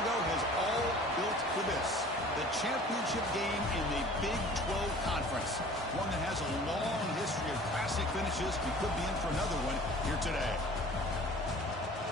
Mexico has all built for this. The championship game in the Big 12 Conference. One that has a long history of classic finishes. We could be in for another one here today.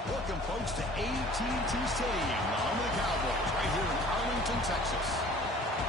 Welcome, folks, to AT&T Stadium, the home of the Cowboys, right here in Arlington, Texas.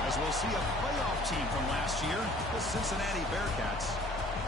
As we'll see a playoff team from last year, the Cincinnati Bearcats,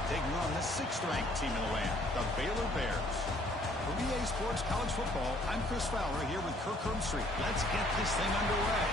taking on the 6th-ranked team in the land, the Baylor Bears. For EA Sports College Football, I'm Chris Fowler here with Kirk Herbstreit. Let's get this thing underway.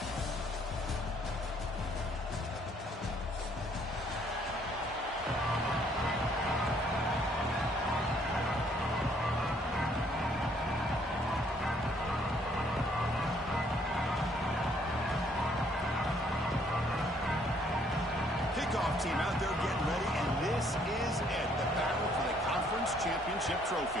Team out there getting ready, and this is it, the battle for the conference championship trophy.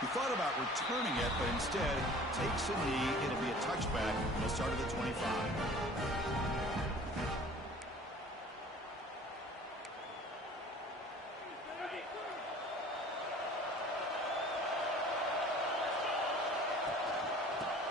He thought about returning it, but instead takes a knee. It'll be a touchback. He'll start at the 25.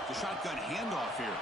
The shotgun handoff here.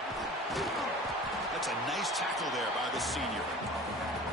That's a nice tackle there by the senior.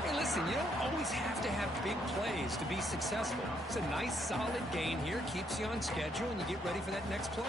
Hey, listen, you don't always have to have big plays to be successful. It's a nice, solid gain here. Keeps you on schedule, and you get ready for that next play.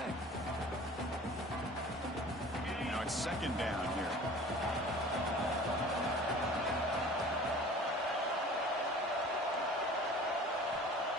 Now it's 2nd down here.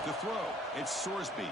To throw, it's Sorsby.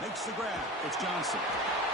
Makes the grab. It's Johnson.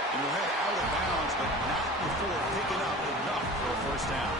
And we'll head out of bounds, but not before picking up enough for a 1st down.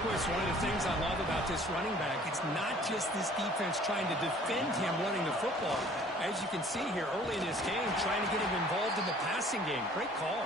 Chris, one of the things I love about this running back, it's not just this defense trying to defend him running the football. As you can see here early in this game, trying to get him involved in the passing game. Great call.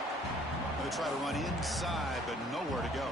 They'll try to run inside, but nowhere to go.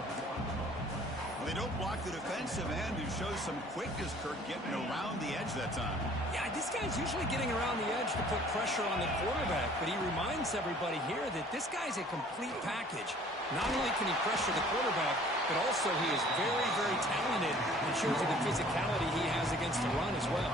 Well, they don't block the defensive end, who shows some quickness, Kirk, getting around the edge that time. Yeah, this guy's usually getting around the edge to put pressure on the quarterback, but he reminds everybody here that this guy's a complete package. Not only can he pressure the quarterback, but also he is very, very talented and shows you the physicality he has against the run as well.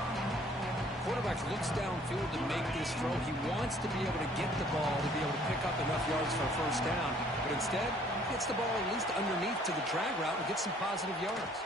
Quarterback looks downfield to make this throw. He wants to be able to get the ball to be able to pick up enough yards for a 1st down, but instead gets the ball at least underneath to the drag route and gets some positive yards.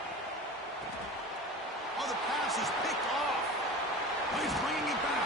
Oh, the pass is picked off. Oh, he's bringing it back.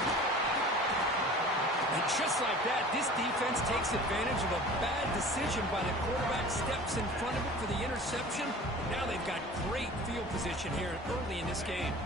And just like that, this defense takes advantage of a bad decision by the quarterback, steps in front of it for the interception. Now they've got great field position here early in this game.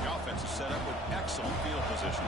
The offense is set up with excellent field position.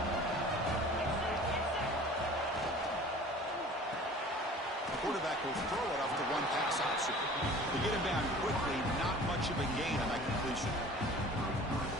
The quarterback will throw it off the one pass option. To get him down quickly, not much of a gain on that completion.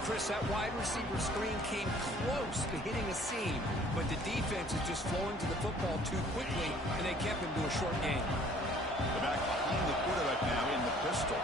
Chris, that wide receiver screen came close to hitting a seam, but the defense is just flowing to the football too quickly, and they kept him to a short gain. The back behind the quarterback now in the pistol.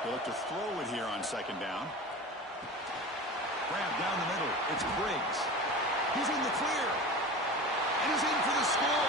They'll look to throw it here on 2nd down. Grab down the middle. It's Briggs. He's in the clear. And he's in for the score.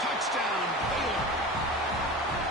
Touchdown, Baylor.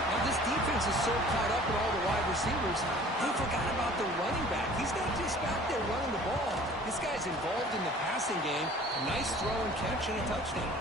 Now, this defense is so caught up in all the wide receivers, they forgot about the running back. He's not just back there running the ball. This guy's involved in the passing game. A nice throw and catch and a touchdown.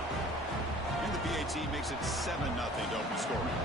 And the PAT makes it 7-0 to open scoring.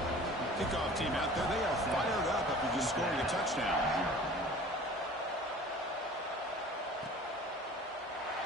Kickoff team out there, they are fired up after just scoring a touchdown.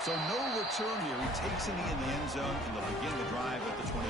So no return here. He takes it in the end zone, and they'll begin the drive at the 25.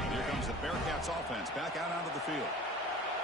And here comes the Bearcats offense back out onto the field.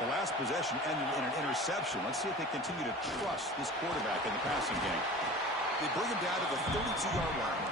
The last possession ended in an interception. Let's see if they continue to trust this quarterback in the passing game. They bring him down to the 32-yard line.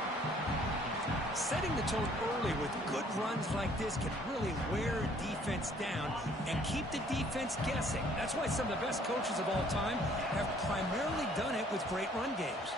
Setting the tone early with good runs like this can really wear a defense down and keep the defense guessing. That's why some of the best coaches of all time have primarily done it with great run games.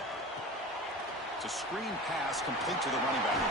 It's a screen pass complete to the running back.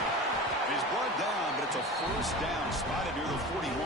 He's brought down, but it's a 1st down spotted near the 41.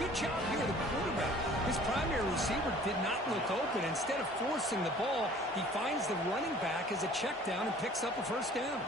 You Good job here, the quarterback. His primary receiver did not look open. Instead of forcing the ball, he finds the running back as a check down and picks up a first down.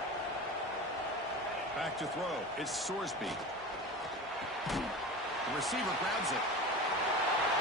Back to throw. It's Sorsby. The receiver grabs it.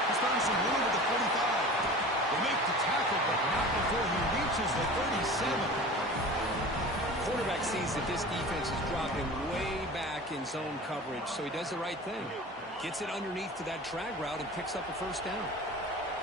He's found some room at the 45. They make the tackle, but not before he reaches the 37. Quarterback sees that this defense is dropping way back in zone coverage, so he does the right thing. Gets it underneath to that drag route and picks up a first down.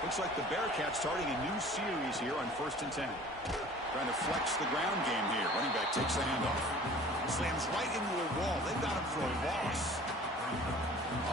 Looks like the Bearcats starting a new series here on 1st and 10. Trying to flex the ground game here. Running back takes the handoff. Slams right into a wall. They've got him for a loss.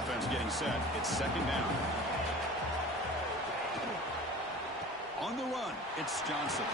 Offense getting set. It's 2nd down. On the run, it's Johnson.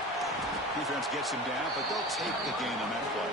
Defense gets him down, but they'll take the gain on that play.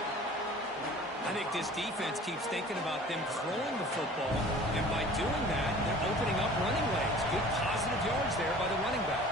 I think this defense keeps thinking about them throwing the football, and by doing that, they're opening up running lanes. Good positive yards there by the running back.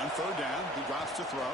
On 3rd down, he drops to throw.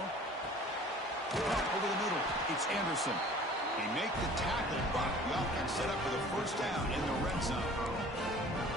Over the middle, it's Anderson. They make the tackle, but the offense set up for the first down in the red zone.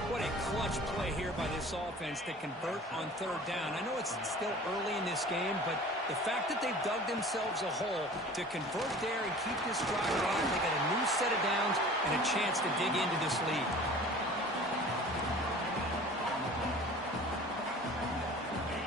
What a clutch play here by this offense to convert on 3rd down. I know it's still early in this game, but the fact that they've dug themselves a hole to convert there and keep this drive alive, they got a new set of downs and a chance to dig into this lead.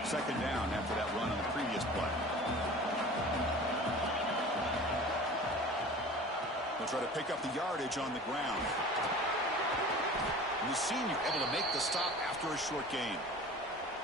Second down after that run on the previous play. They'll try to pick up the yardage on the ground. And the senior able to make the stop after a short gain.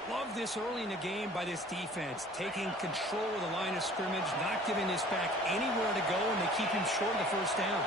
Love this early in the game by this defense, taking control of the line of scrimmage, not giving this back anywhere to go, and they keep him short of the first down.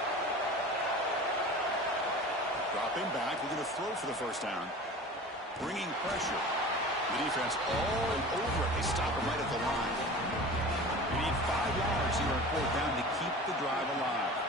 Drop him back. We're going to throw for the first down. Bringing pressure. The defense all over it. They stop him right at the line. They need 5 yards here on 4th down to keep the drive alive.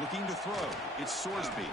Looking to throw. It's Sorsby.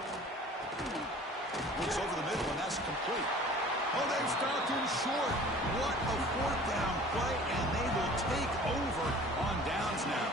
Looks over the middle, and that's complete. Oh, they've stopped him short. What a 4th down play, and they will take over on downs now.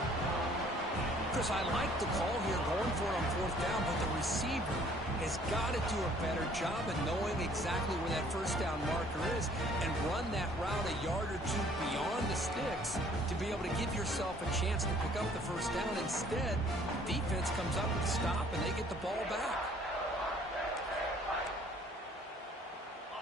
Chris, I like the call here going for it on 4th down, but the receiver has got to do a better job of knowing exactly where that first down marker is and run that route a yard or two beyond the sticks to be able to give yourself a chance to pick up the first down. Instead, defense comes up with a stop, and they get the ball back.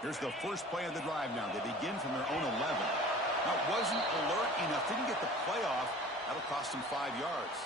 Here's the first play of the drive now. They begin from their own 11. Now, wasn't alert enough. Didn't get the play off. That'll cost him 5 yards.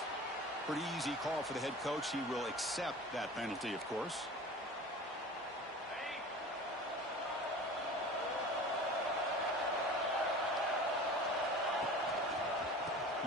Pretty easy call for the head coach. He will accept that penalty, of course.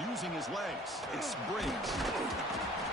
Using his legs, it's Briggs.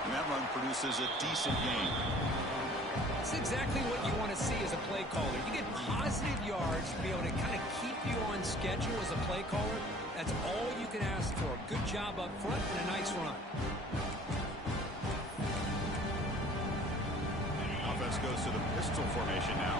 And that run produces a decent gain. That's exactly what you want to see as a play caller. You get positive yards to be able to kind of keep you on schedule as a play caller. That's all you can ask for. Good job up front and a nice run. Offense goes to the pistol formation now.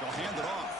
They'll hand it off.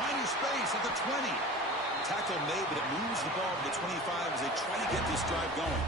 Finding space at the 20. Tackle made, but it moves the ball to the 25 as they try to get this drive going.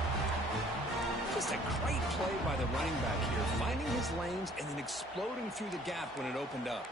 Just a great play by the running back here, finding his lanes and then exploding through the gap when it opened up.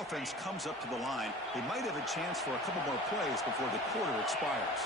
Offense comes up to the line. They might have a chance for a couple more plays before the quarter expires.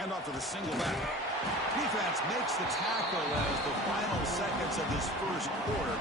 Hand off to the single back. Defense makes the tackle as the final seconds of this first quarter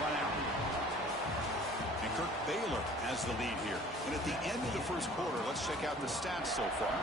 run out. And Kirk Baylor has the lead here. And at the end of the first quarter, let's check out the stats so far.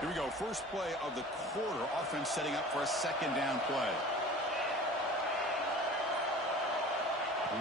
Here we go. First play of the quarter. Offense setting up for a second down play.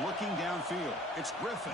Looking downfield. It's Griffin.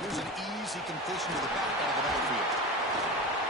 Here's an easy completion to the back out of the backfield.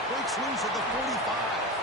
Breaks loose at the 45.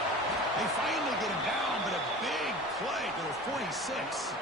They finally get him down, but a big play to the 46.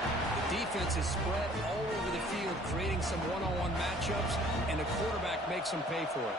The defense is spread all over the field, creating some one-on-one matchups, and the quarterback makes them pay for it.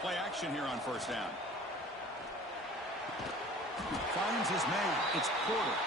Play action here on first down. Finds his man. It's Porter.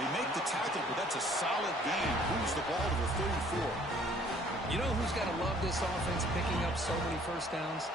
They make the tackle, but that's a solid gain. Moves the ball to the 34. You know who's got to love this offense picking up so many first downs?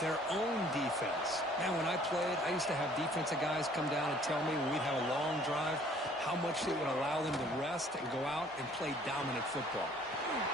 Their own defense. Man, when I played, I used to have defensive guys come down and tell me when we'd have a long drive how much it would allow them to rest and go out and play dominant football.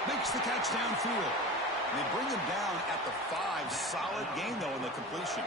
Makes the catch downfield. They bring him down at the 5. Solid gain, though, in the completion.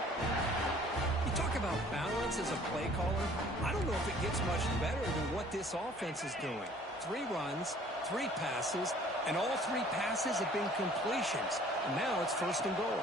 You talk about balance as a play caller. I don't know if it gets much better than what this offense is doing. 3 runs, 3 passes, and all 3 passes have been completions. And now it's first and goal.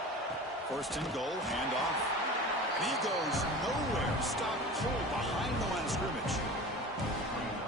First and goal, handoff. And he goes nowhere. Stop cold behind the line of scrimmage.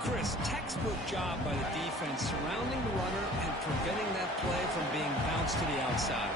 Chris, textbook job by the defense surrounding the runner and preventing that play from being bounced to the outside.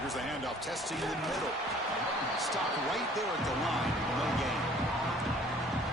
Here's a handoff, testing in the middle. Stop right there at the line. No gain.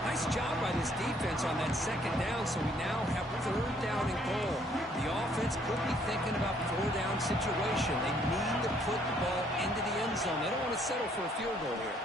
Nice job by this defense on that second down, so we now have 3rd down and goal. The offense could be thinking about 4-down situation. They need to put the ball into the end zone. They don't want to settle for a field goal here.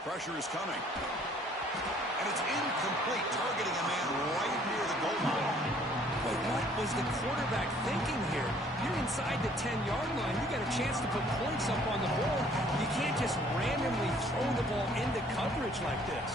Pressure is coming. And it's incomplete, targeting a man right near the goal line. But what was the quarterback thinking here? You're inside the 10-yard line. You got a chance to put points up on the board. You can't just randomly throw the ball into coverage like this.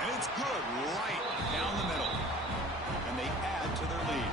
And it's good right down the middle. And they add to their lead.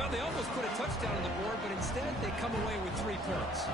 Well, they almost put a touchdown on the board, but instead they come away with 3 points.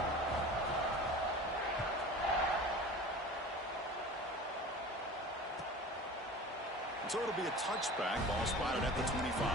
So it'll be a touchback. Ball spotted at the 25.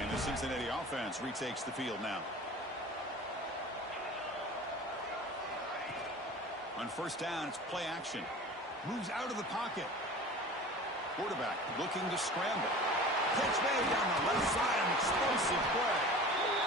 And the Cincinnati offense retakes the field now. On first down, it's play action. Moves out of the pocket. Quarterback looking to scramble. Catch made down the left side. An explosive play.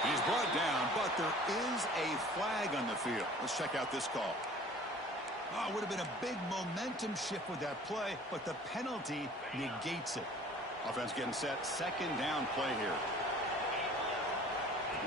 He's brought down, but there is a flag on the field. Let's check out this call. Oh, it would have been a big momentum shift with that play, but the penalty negates it. Offense getting set. Second down play here.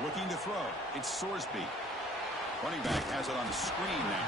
Looking to throw. It's Sorsby. Running back has it on the screen now.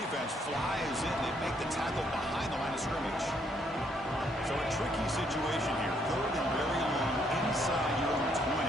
Defense flies in. They make the tackle behind the line of scrimmage. So a tricky situation here. 3rd and very long inside your own 20.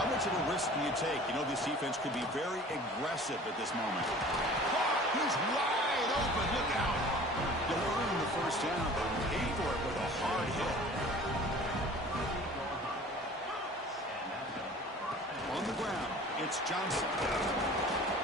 How much of a risk do you take? You know this defense could be very aggressive at this moment. He's wide open. Look out. You'll earn the first down, but pay for it with a hard hit. On the ground, it's Johnson.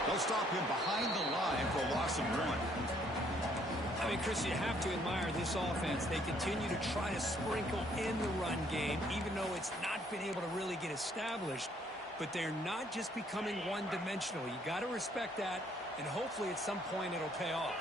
They'll stop him behind the line for a loss of 1. I mean, Chris, you have to admire this offense. They continue to try to sprinkle in the run game, even though it's not been able to really get established. But they're not just becoming one-dimensional. You got to respect that. And hopefully at some point it'll pay off.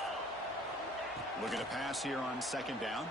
Look at a pass here on second down.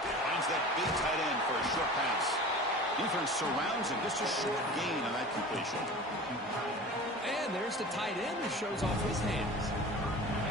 Finds that big tight end for a short pass. Defense surrounds him. Just a short gain on that completion. And there's the tight end that shows off his hands.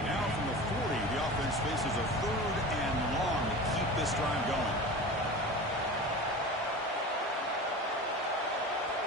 Now from the 40, the offense faces a 3rd and long to keep this drive going.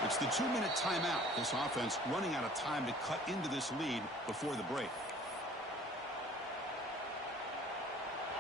It's the 2-minute timeout. This offense running out of time to cut into this lead before the break.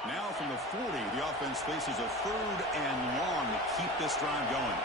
Now from the 40, the offense faces a 3rd and long to keep this drive going.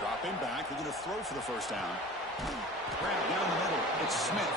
Dropping back, they're going to throw for the first down. Grab down the middle, it's Smith.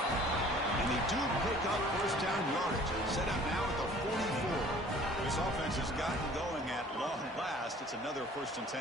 And they do pick up first down yardage. Set up now at the 44. This offense has gotten going at long last. It's another 1st and 10.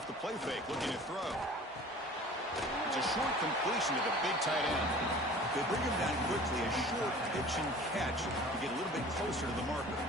off the play fake, looking to throw. It's a short completion to the big tight end. They bring him down quickly, a short pitch and catch to get a little bit closer to the marker.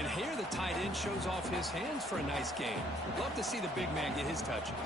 And here the tight end shows off his hands for a nice gain. Love to see the big man get his touches.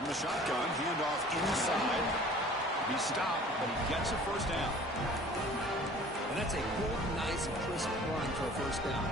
From the shotgun, handoff inside. He stopped, but he gets a first down. And that's a good, nice, crisp run for a first down.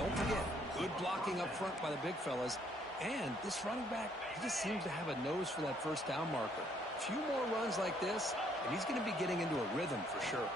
Don't forget, good blocking up front by the big fellas. And this running back, he just seems to have a nose for that first down marker. A few more runs like this, and he's going to be getting into a rhythm for sure.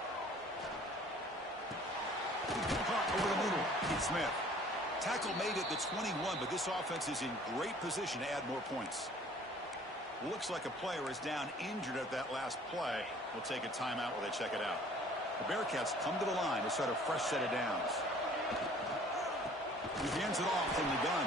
Over the middle, Keith Smith. Tackle made at the 21, but this offense is in great position to add more points. Looks like a player is down injured at that last play. We'll take a timeout while they check it out. The Bearcats come to the line to start a fresh set of downs. He hands it off from the gun.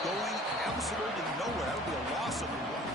Going absolutely nowhere. That'll be a loss of the run.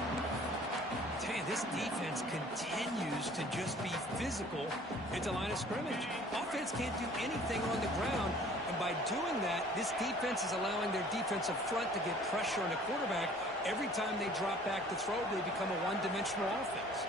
Man, this defense continues to just be physical at the line of scrimmage. Offense can't do anything on the ground, and by doing that, this defense is allowing their defensive front to get pressure on the quarterback. Every time they drop back to throw, they become a one-dimensional offense.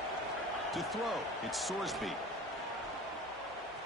To throw, it's Sorsby.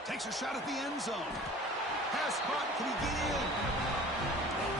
Takes a shot at the end zone. Pass spot, can he get in?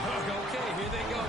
Okay, here they go.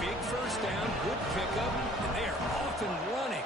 Big first down, good pickup, and they are off and running.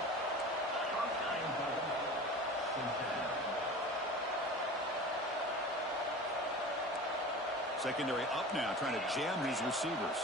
Secondary up now, trying to jam these receivers.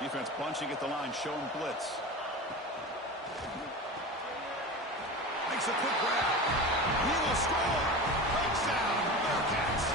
Defense bunching at the line, showing blitz. Makes a quick grab. He will score. Touchdown, Bearcats.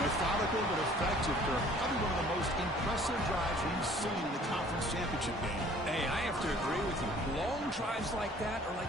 Methodical but effective for probably one of the most impressive drives we've seen in the conference championship game. Hey, I have to agree with you. Long drives like that are like...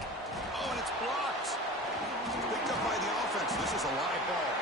Oh, and it's blocked. Picked up by the offense. This is a live ball.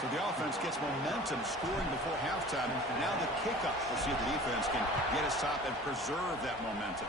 So the offense gets momentum, scoring before halftime. Now the kickoff. We'll see if the defense can get a stop and preserve that momentum.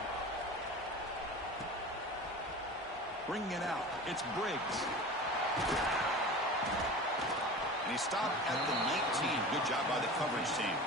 Bringing it out, it's Briggs. And he stopped at the 19. Good job by the coverage team.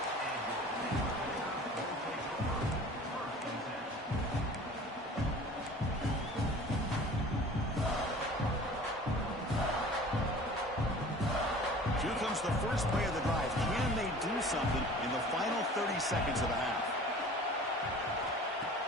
Here comes the first play of the drive. Can they do something in the final 30 seconds of the half?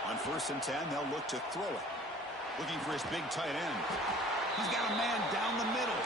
On 1st and 10, they'll look to throw it. Looking for his big tight end. He's got a man down the middle.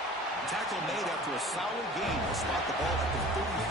Tackle made after a solid gain to spot the ball at the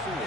34.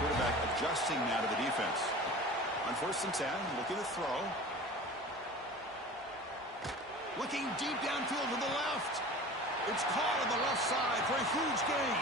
Quarterback adjusting now to the defense. On 1st and 10, looking to throw. Looking deep downfield to the left. It's caught on the left side for a huge gain.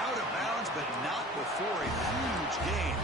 Out of bounds, but not before a huge gain.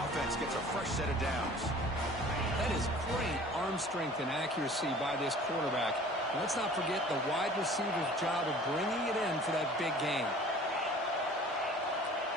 Offense gets a fresh set of downs. That is great arm strength and accuracy by this quarterback. And let's not forget the wide receiver's job of bringing it in for that big gain.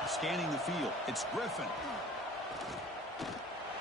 Scanning the field, it's Griffin.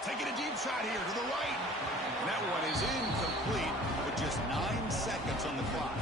Taking a deep shot here to the right. And that one is incomplete with just 9 seconds on the clock.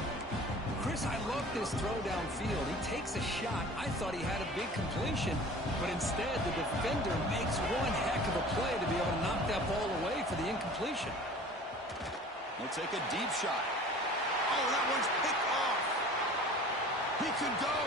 Chris, I love this throw downfield. He takes a shot. I thought he had a big completion, but instead the defender makes one heck of a play to be able to knock that ball away for the incompletion. He'll take a deep shot. Oh, that one's picked off. He could go.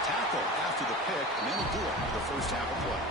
Tackle after the pick, and then do it for the first half of play.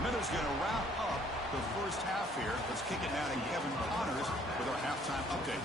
Miller's going to wrap up the first half here. Let's kick it now to Kevin Connors with our halftime update.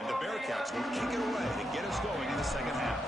And the Bearcats will kick it away to get us going in the second half.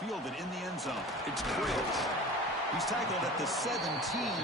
Fielded in the end zone. It's Briggs. He's tackled at the 17,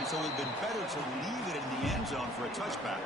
so it would have been better to leave it in the end zone for a touchback.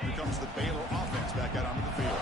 Here comes the Baylor offense back out onto the field.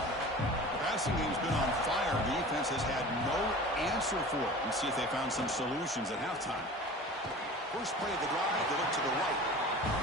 The passing game's been on fire. The defense has had no answer for it. Let's see if they found some solutions at halftime. first play of the drive, they look to the right.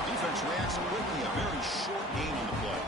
Defense reacts quickly. A very short gain on the play.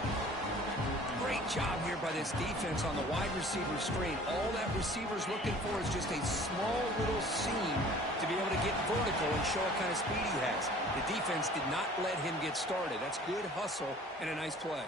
Great job here by this defense on the wide receiver screen. All that receiver's looking for is just a small little seam to be able to get vertical and show what kind of speed he has. The defense did not let him get started. That's good hustle and a nice play.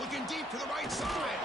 Looking deep to the right side.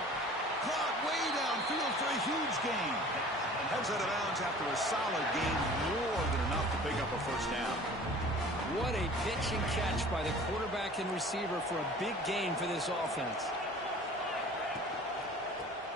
Caught way downfield for a huge gain. Heads out of bounds after a solid gain, more than enough to pick up a first down. What a pitch and catch by the quarterback and receiver for a big gain for this offense.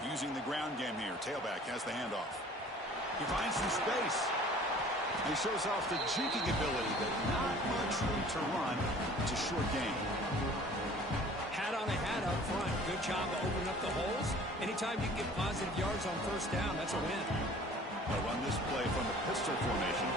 Using the ground game here. Tailback has the handoff. He finds some space. He shows off the juking ability, but not much room to run. It's a short gain. Hat on a hat up front. Good job of opening up the holes. Anytime you can get positive yards on first down, that's a win. They'll run this play from the pistol formation.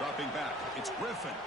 Dropping back. It's Griffin.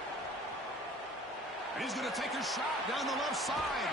And he's going to take a shot down the left side.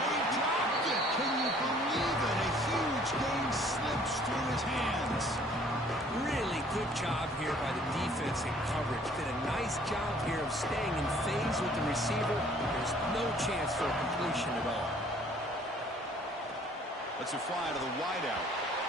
And he dropped it. Can you believe it? A huge gain slips through his hands. Really good job here by the defense in coverage. Did a nice job here of staying in phase with the receiver. There's no chance for a completion at all. Let's it fly to the wideout.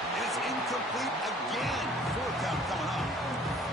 And it's incomplete again. Fourth down coming up.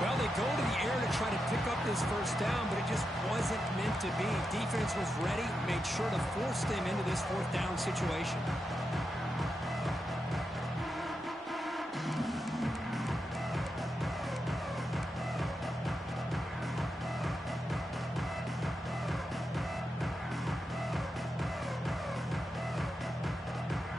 Well, they go to the air to try to pick up this first down, but it just wasn't meant to be. Defense was ready, made sure to force them into this fourth down situation.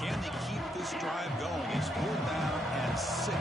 Can they keep this drive going? It's 4th down and 6.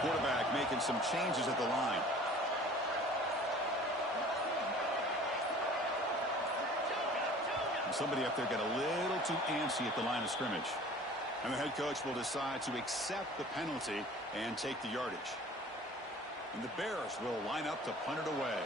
Quarterback making some changes at the line. And somebody up there got a little too antsy at the line of scrimmage. And the head coach will decide to accept the penalty and take the yardage. And the Bears will line up to punt it away.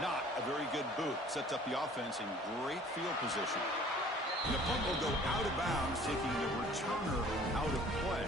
Not a very good boot. Sets up the offense in great field position. And the punt will go out of bounds, taking the returner out of play.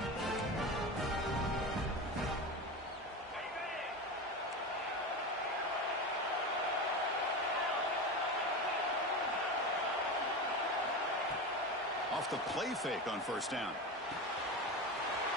Off the play fake on first down.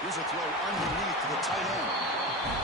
Here's a throw underneath to the tight end.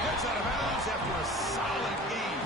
Heads out of bounds after a solid gain.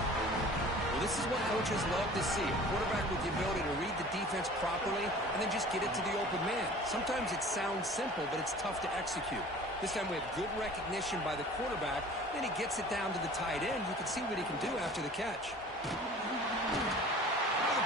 Well, this is what coaches love to see. A quarterback with the ability to read the defense properly and then just get it to the open man. Sometimes it sounds simple, but it's tough to execute. This time we have good recognition by the quarterback. Then he gets it down to the tight end. You can see what he can do after the catch. The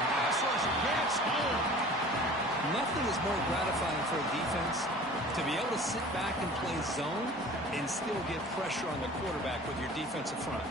pass rush gets home. Nothing is more gratifying for a defense to be able to sit back and play zone and still get pressure on the quarterback with your defensive front.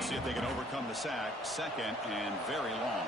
See if they can overcome the sack. 2nd and very long.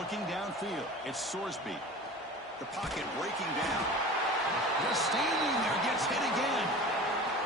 Looking downfield, it's Sorsby. The pocket breaking down. Just standing there, gets hit again.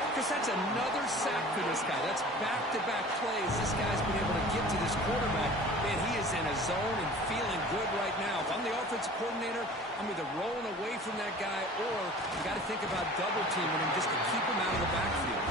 Because that's another sack for this guy. That's back-to-back plays. This guy's been able to get to this quarterback. Man, he is in a zone and feeling good right now. If I'm the offensive coordinator, I'm either rolling away from that guy or you got to think about double-teaming him just to keep him out of the backfield.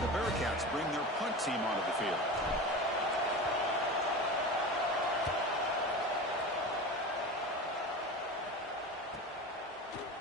The Bearcats bring their punt team onto the field.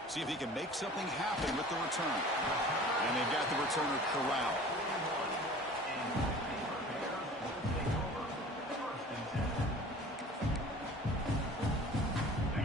See if he can make something happen with the return. And they've got the returner corralled.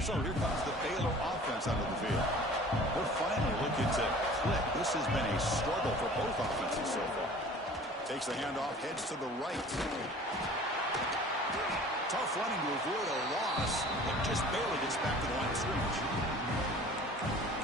So here comes the Baylor offense onto the field. We're finally looking to click. This has been a struggle for both offenses so far. Takes the handoff, heads to the right. Tough running to avoid a loss, but just barely gets back to the line of scrimmage.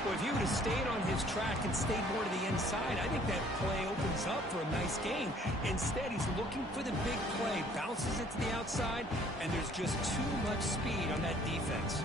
Well, if he would have stayed on his track and stayed more to the inside, I think that play opens up for a nice gain. Instead, he's looking for the big play, bounces it to the outside, and there's just too much speed on that defense.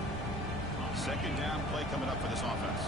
2nd down play coming up for this offense.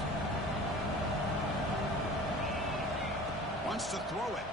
Wants to throw it.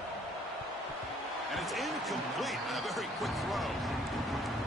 And it's incomplete on a very quick throw.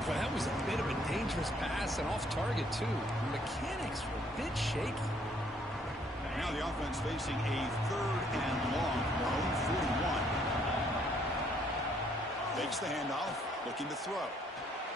Well, that was a bit of a dangerous pass and off target, too. The mechanics were a bit shaky. Now the offense facing a 3rd and long from their own 41. Takes the handoff, looking to throw.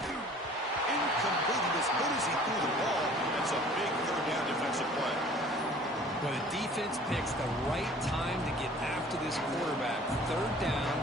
Incomplete. As good as he threw the ball, that's a big 3rd down defensive play. Well, the defense picks the right time to get after this quarterback. 3rd down,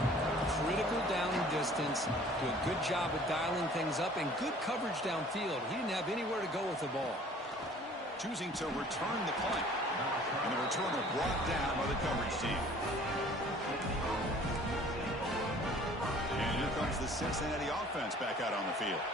critical down and distance. Do a good job of dialing things up and good coverage downfield. He didn't have anywhere to go with the ball. Choosing to return the punt. And the returner brought down by the coverage team. And here comes the Cincinnati offense back out on the field.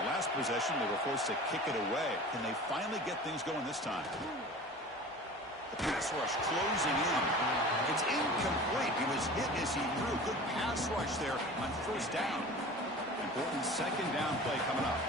The last possession, they were forced to kick it away. Can they finally get things going this time? The pass rush closing in. It's incomplete. He was hit as he threw. Good pass rush there on 1st down. Important 2nd down play coming up.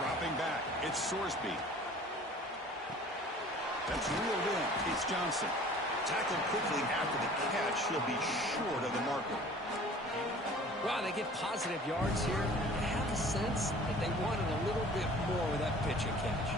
Dropping back. It's Sorsby. That's reeled in. It's Johnson. Tackled quickly after the catch. He'll be short of the marker. Wow, they get positive yards here. I have a sense that they wanted a little bit more with that pitch and catch.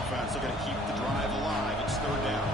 Offense looking to keep the drive alive. It's 3rd down.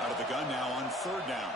Out of the gun now on 3rd down.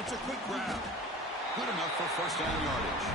It's a quick grab. Good enough for 1st down yardage.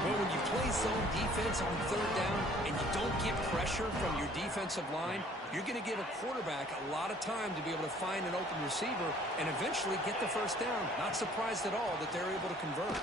Well, when you play zone defense on 3rd down and you don't get pressure from your defensive line, you're going to give a quarterback a lot of time to be able to find an open receiver and eventually get the 1st down. Not surprised at all that they're able to convert.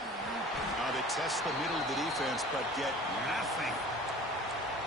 They test the middle of the defense, but get nothing.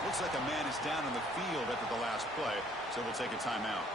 Looks like a man is down on the field after the last play, so we'll take a timeout.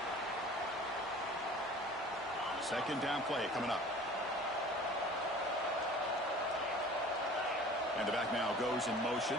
2nd down play coming up. And the back now goes in motion.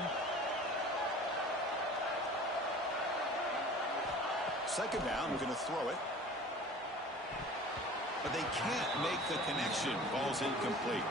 2nd down, we're going to throw it. But they can't make the connection. Ball's incomplete.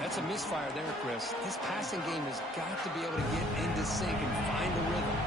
That's a misfire there, Chris. This passing game has got to be able to get into sync and find the rhythm.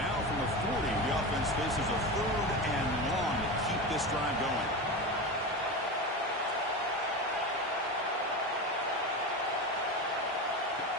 Now from the 40, the offense faces a 3rd and long to keep this drive going.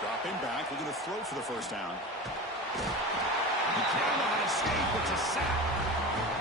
Dropping back, we're going to throw for the 1st down. He cannot escape. It's a sack.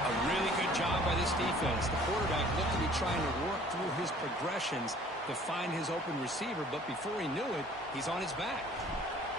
A really good job by this defense. The quarterback looked to be trying to work through his progressions to find his open receiver, but before he knew it, he's on his back.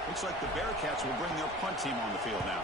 Looks like the Bearcats will bring their punt team on the field now.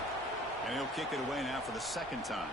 And he'll kick it away now for the 2nd time.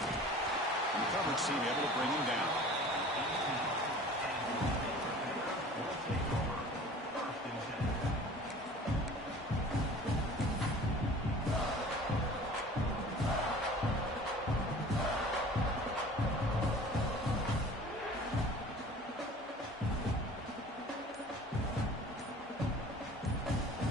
And the coverage team able to bring him down.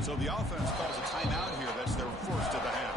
So the offense calls a timeout here. That's their 1st of the half.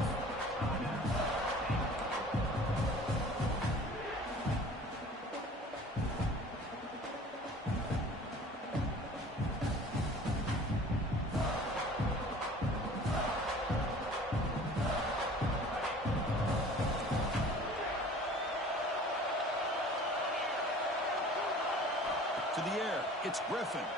To the air, it's Griffin.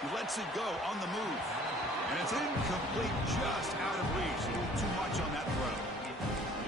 He lets it go on the move. And it's incomplete, just out of reach. A little too much on that throw.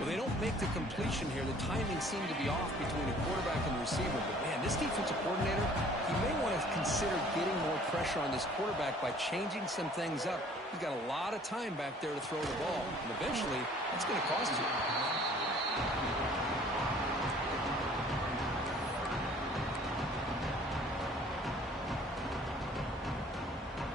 Well, they don't make the completion here. The timing seemed to be off between the quarterback and the receiver. But, man, this defensive coordinator, he may want to consider getting more pressure on this quarterback by changing some things up. He's got a lot of time back there to throw the ball. And eventually, that's going to cost you.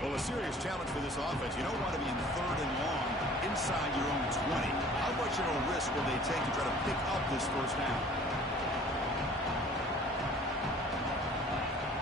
Well, a serious challenge for this offense. You don't want to be in 3rd and long inside your own 20. How much of a risk will they take to try to pick up this 1st down?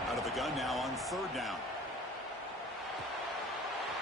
Out of the gun now on 3rd down.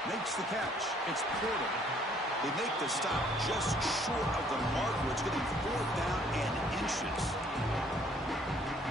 Makes the catch. It's Porter. They make the stop just short of the marker. It's going to be 4th down and inches.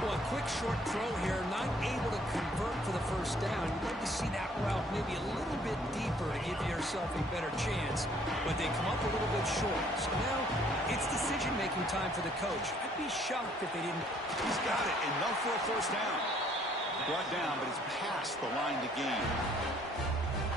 Well, a quick short throw here, not able to convert for the first down. You'd like to see that route maybe a little bit deeper to give yourself a better chance, but they come up a little bit short. So now it's decision-making time for the coach. I'd be shocked if they didn't. He's got it. Enough for a first down. Brought down, but it's past the line to gain.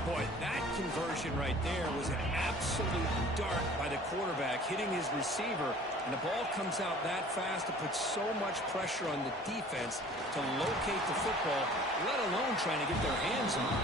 Boy, that conversion right there was an absolute dart by the quarterback, hitting his receiver, and the ball comes out that fast to put so much pressure on the defense to locate the football, let alone trying to get their hands on it.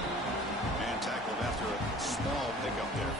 Man tackled after a small pickup there.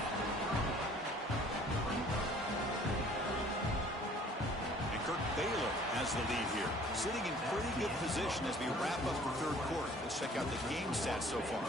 And Kirk Baylor has the lead here, sitting in pretty good position as we wrap up the 3rd quarter. Let's check out the game stats so far.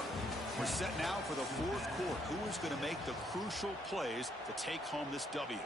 We're set now for the 4th quarter. Who is going to make the crucial plays to take home this W?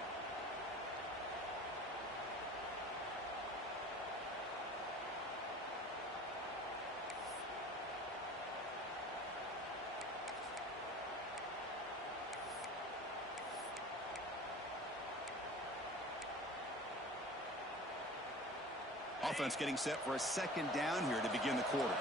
Offense getting set for a 2nd down here to begin the quarter.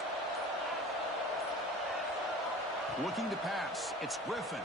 Looking to pass. It's Griffin.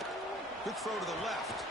Quick throw to the left.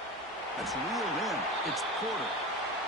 That's reeled in. It's Porter.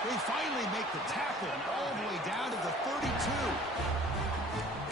They finally make the tackle all the way down to the 32.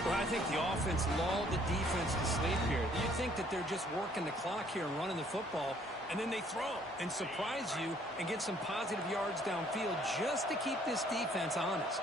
Well, I think the offense lulled the defense to sleep here. You think that they're just working the clock here and running the football, and then they throw and surprise you and get some positive yards downfield just to keep this defense honest.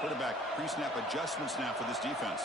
Quarterback pre-snap adjustments now for this defense.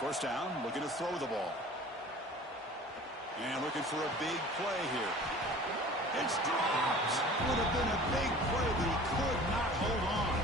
First down, looking to throw the ball. And looking for a big play here. It's dropped. Would have been a big play, but he could not hold on.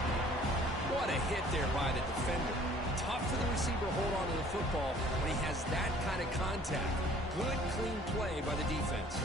What a hit there by the defender. Tough for the receiver to hold on to the football when he has that kind of contact. Good, clean play by the defense.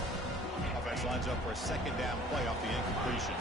Offense lines up for a 2nd down play off the incompletion.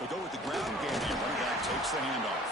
They go with the ground game here. Running back takes the handoff.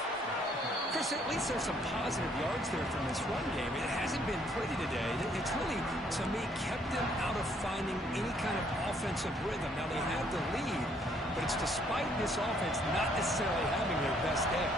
Chris, at least there's some positive yards there from this run game. It hasn't been pretty today. It's really, to me, kept them out of finding any kind of offensive rhythm. Now, they have the lead, but it's despite this offense not necessarily having their best day.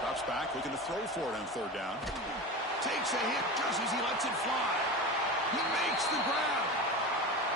Drops back, looking to throw for it on 3rd down. Takes a hit just as he lets it fly. He makes the ground.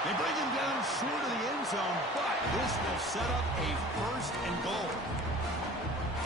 They bring him down short of the end zone, but this will set up a 1st and goal.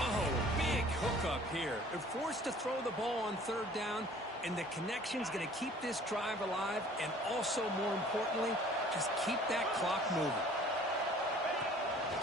Oh, big hookup here. They're forced to throw the ball on 3rd down, and the connection's going to keep this drive alive, and also, more importantly, just keep that clock moving.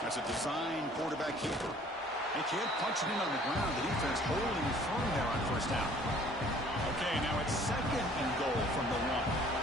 That's a design quarterback keeper. They can't punch it in on the ground. The defense holding firm there on 1st down. Okay, now it's 2nd and goal from the 1.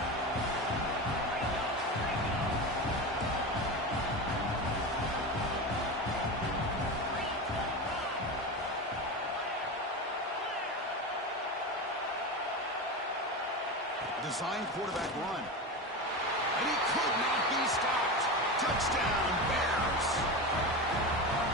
Design quarterback run. And he could not be stopped. Touchdown, Bears.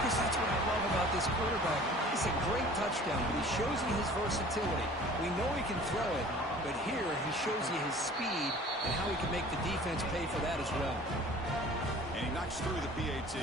Chris, that's what I love about this quarterback. It's a great touchdown, but he shows you his versatility. We know he can throw it, but here he shows you his speed and how he can make the defense pay for that as well. And he knocks through the PAT.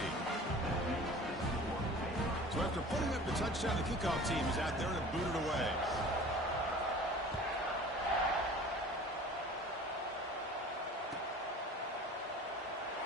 So after putting up the touchdown, the kickoff team is out there to boot it away.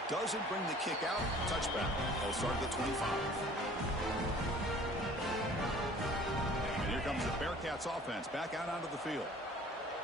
Doesn't bring the kick out. Touchback. They'll start at the 25. And here comes the Bearcats offense back out onto the field.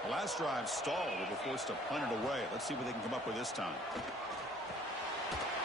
The last drive stalled. They were forced to punt it away. Let's see what they can come up with this time.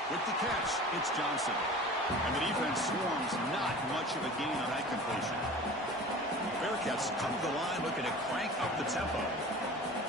With the catch, it's Johnson. And the defense swarms not much of a gain on that completion. Bearcats come to the line looking to crank up the tempo.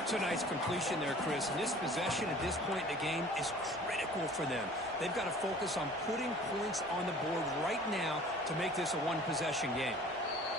It's a nice completion there, Chris. And this possession at this point in the game is critical for them. They've got to focus on putting points on the board right now to make this a one-possession game.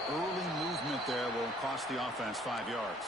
Early movement there will cost the offense 5 yards.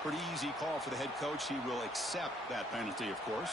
Pretty easy call for the head coach. He will accept that penalty, of course.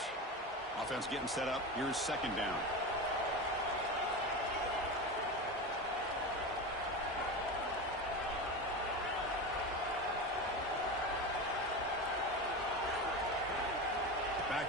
Offense getting set up. Here's 2nd down.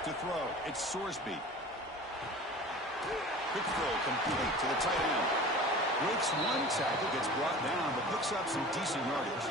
To throw, it's Sorsby. Quick throw complete to the tight end. Breaks one tackle, gets brought down, but picks up some decent yardage.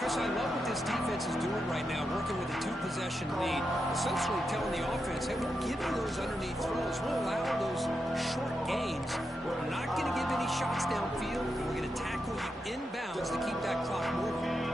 Chris, I love what this defense is doing right now, working with a two-possession lead, essentially telling the offense, hey, we'll give you those underneath throws. We'll allow those short gains. We're not going to give any shots downfield, and we're going to tackle you inbounds to keep that clock moving.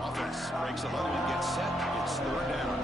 Offense breaks a huddle and gets set. It's third down.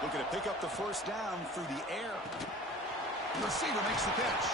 Looking to pick up the first down through the air. The receiver makes the catch.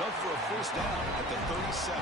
Enough for a first down at the 37.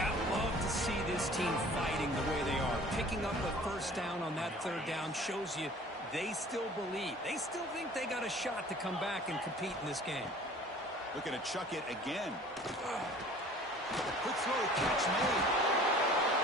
I love to see this team fighting the way they are. Picking up a first down on that third down shows you they still believe. They still think they got a shot to come back and compete in this game. Looking to chuck it again. Quick throw, catch made.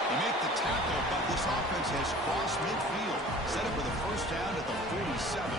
They make the tackle, but this offense has crossed midfield. Set up with a first down at the 47.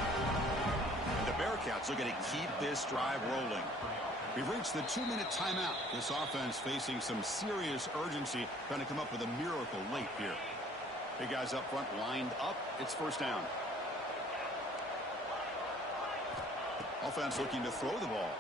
And the Bearcats looking to keep this drive rolling. We've reached the 2-minute timeout. This offense facing some serious urgency, trying to come up with a miracle late here. Big guys up front lined up. It's first down. Offense looking to throw the ball.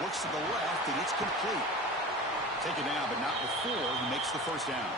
Looks to the left, and it's complete. Taken down, but not before he makes the first down.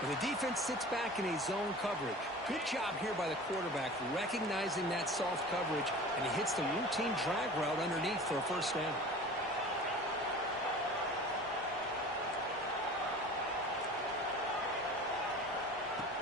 When the defense sits back in a zone coverage, good job here by the quarterback recognizing that soft coverage, and he hits the routine drag route underneath for a first down.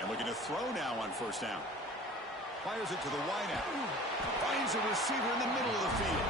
And looking to throw now on first down. Fires it to the wideout. Finds a receiver in the middle of the field.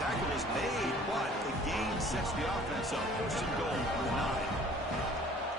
Tackle is made, but the gain sets the offense up. First and goal on the 9.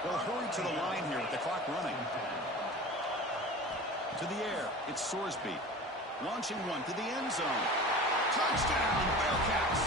They'll hurry to the line here with the clock running. To the air, it's Sorsby. Launching one to the end zone. Touchdown, Bearcats!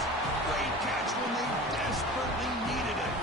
Great catch when they desperately needed it.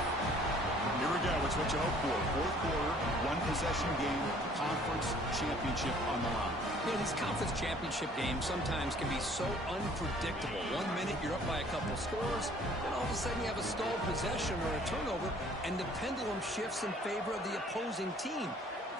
Here we go. It's what you hope for. Fourth quarter, one-possession game, conference championship on the line. Yeah, these conference championship games sometimes can be so unpredictable. 1 minute you're up by a couple scores, then all of a sudden you have a stalled possession or a turnover, and the pendulum shifts in favor of the opposing team.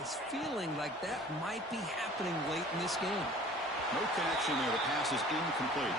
It's feeling like that might be happening late in this game. No connection there. The pass is incomplete.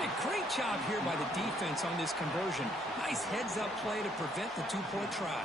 A great job here by the defense on this conversion. Nice heads-up play to prevent the two-point try.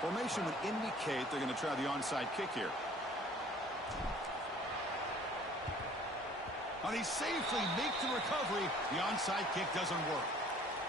Formation would indicate they're going to try the onside kick here. And he safely makes the recovery. The onside kick doesn't work.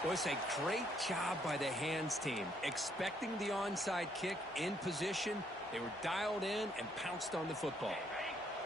Boy, it's a great job by the hands team. Expecting the onside kick in position. They were dialed in and pounced on the football.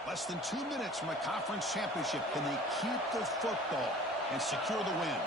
Less than 2 minutes from a conference championship. Can they keep the football and secure the win?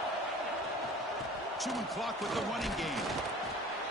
Chewing clock with the running game.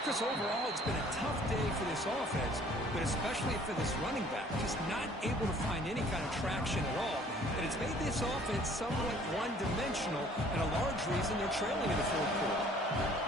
Chris, overall, it's been a tough day for this offense, but especially for this running back. Just not able to find any kind of traction at all. And it's made this offense somewhat one-dimensional, and a large reason they're trailing in the fourth quarter.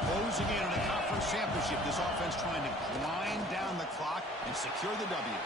Closing in on a conference championship. This offense trying to grind down the clock and secure the W.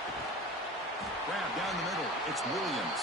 Grab down the middle. It's Williams.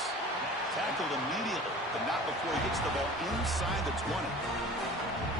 Tackled immediately, but not before he gets the ball inside the 20.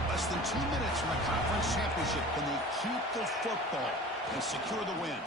Less than 2 minutes from a conference championship. Can they keep the football and secure the win?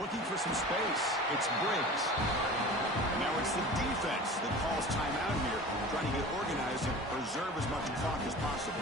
Looking for some space. It's Briggs. And now it's the defense that calls timeout here, trying to get organized and preserve as much clock as possible.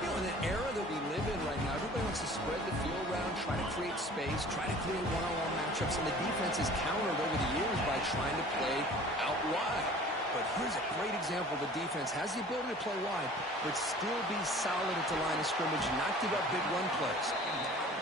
You know, in the era that we live in right now, everybody wants to spread the field around, try to create space, try to create one-on-one matchups, and the defense is countered over the years by trying to play out wide. But here's a great example. The defense has the ability to play wide, but still be solid at the line of scrimmage, not give up big run plays.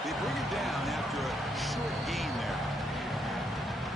They bring it down after a short gain there.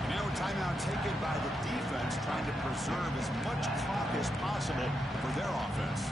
And now a timeout taken by the defense, trying to preserve as much clock as possible for their offense.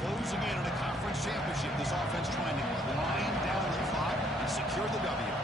Closing in on a conference championship, this offense trying to grind down the clock and secure the W.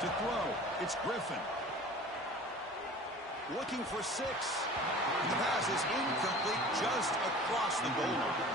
To throw, it's Griffin. Looking for 6. The pass is incomplete, just across the goal line.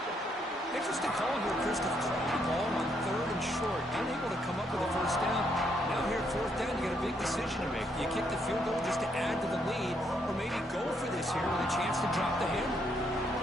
Interesting call here, Chris, to throw the ball on 3rd and short, unable to come up with a first down. Now here at 4th down, you got a big decision to make. Do you kick the field goal just to add to the lead, or maybe go for this here with a chance to drop the hammer?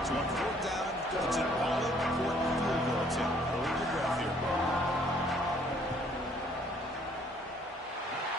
So on 4th down, It's an all-important field goal attempt. Hold your breath here.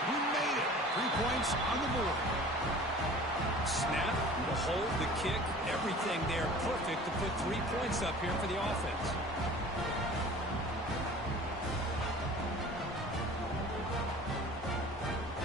We made it. 3 points on the board. Snap, the hold, the kick, everything there perfect to put 3 points up here for the offense.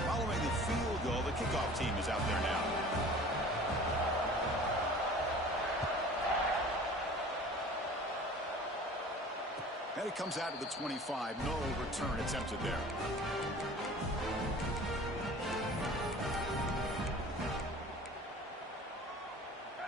Following the field goal, the kickoff team is out there now. And it comes out to the 25. No return attempted there.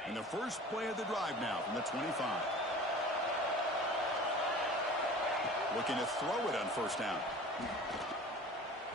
And the first play of the drive now from the 25. Looking to throw it on first down.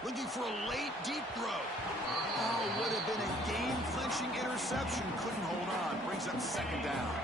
Looking for a late, deep throw. Oh, would have been a game-clinching interception. Couldn't hold on. Brings up second down.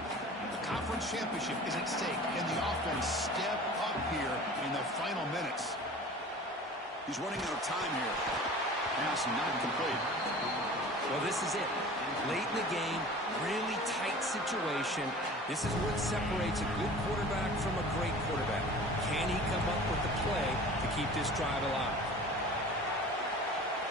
The conference championship is at stake, and the offense step up here in the final minutes. He's running out of time here. Pass not complete. Well, this is it. Late in the game, really tight situation. This is what separates a good quarterback from a great quarterback. Can he come up with the play to keep this drive alive?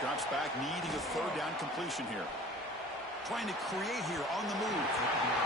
Drops back, needing a third down completion here. Trying to create here on the move.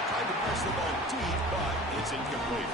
Tried to press the ball deep, but it's incomplete.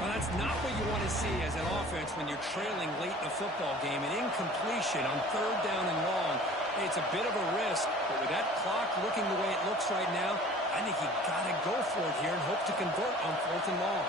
Well, that's not what you want to see as an offense when you're trailing late in a football game. An incompletion on third down and long. Hey, it's a bit of a risk, but with that clock looking the way it looks right now, I think you got to go for it here and hope to convert on fourth and long.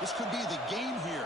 This could be the game here.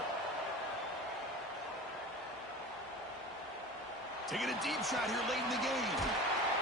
Taking a deep shot here late in the game.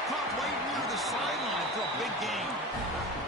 Caught right near the sideline for a big gain.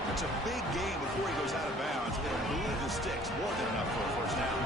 It's a big gain before he goes out of bounds. It'll move the sticks. More than enough for a first down.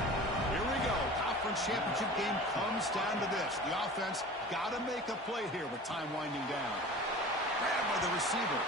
Here we go. Conference championship game comes down to this. The offense got to make a play here with time winding down. Grabbed by the receiver.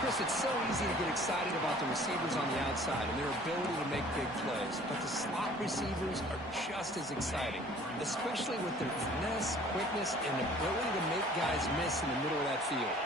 Chris, it's so easy to get excited about the receivers on the outside and their ability to make big plays. But the slot receivers are just as exciting, especially with their finesse, quickness, and ability to make guys miss in the middle of that field.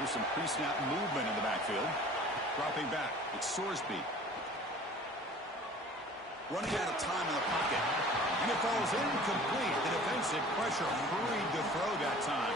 Here's some pre-snap movement in the backfield. Dropping back, it's Sorsby. Running out of time in the pocket. And it falls incomplete. The defensive pressure hurried to throw that time.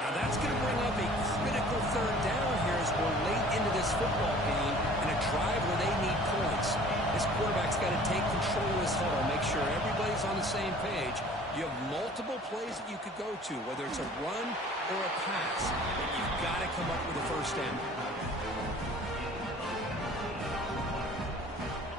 Now that's going to bring up a critical third down here as we're late into this football game and a drive where they need points. This quarterback's got to take control of this huddle, make sure everybody's on the same page. You have multiple plays that you could go to, whether it's a run or a pass. But you've got to come up with a first down.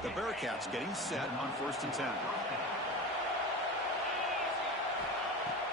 The Bearcats getting set on 1st and 10.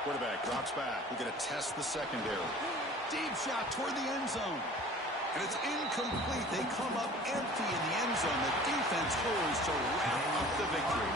Quarterback drops back. We're going to test the secondary. Deep shot toward the end zone. And it's incomplete. They come up empty in the end zone. The defense holds to wrap up the victory.